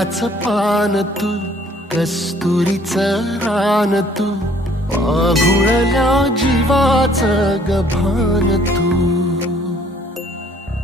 केवड्याचं पान तू, कस्तुरीचं रान तू, पाघुळल्या जीवाचं गभान तू.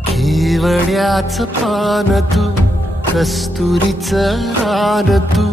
केवड्याचं पान तू, कस्तुरीचं रान तू,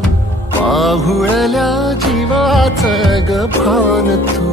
पाघुळल्या जीवाचं गभान तू.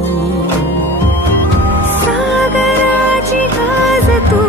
सागराची लाज तू,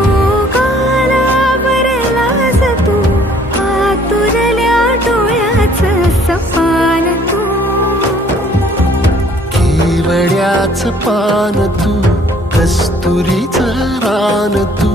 गालावर लाज तू, आतुरल्या डोळ्याचं सपान तू. केवड्याचं पान तू, कस्तुरीचं रान तू,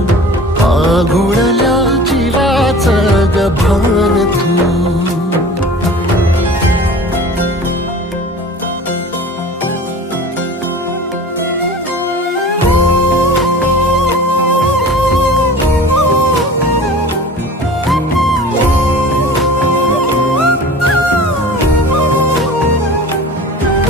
पाघुळल्या जीवाचं गभान तू.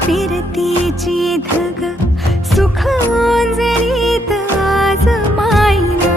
फिरतीची धग सुख ओंजळीत आज मायना,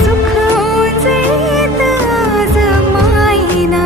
सुख ओंजळीत आज मायना.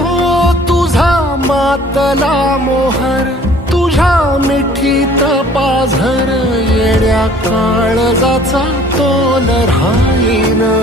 ओ तुझा मातला मोहर, तुझ्या मिठीत पाझर, येड्या काळजाचा तोल राहीना,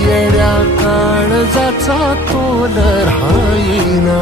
येड्या काळजाचा तोल राहीना.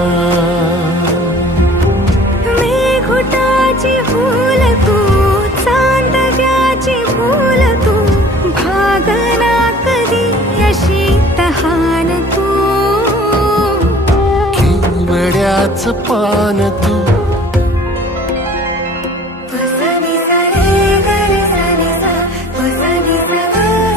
मेघुटाची फूल तू, चांदव्याची फूल तू, भागना कधी अशी तहान तू. केवड्याचं पान तू,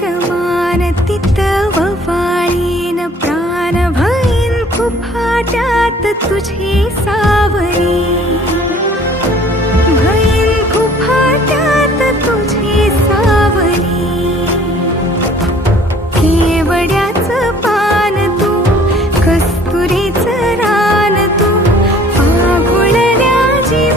कमान तिथं ववाळीन प्राण भईन फुफाट्यात तुझी सा.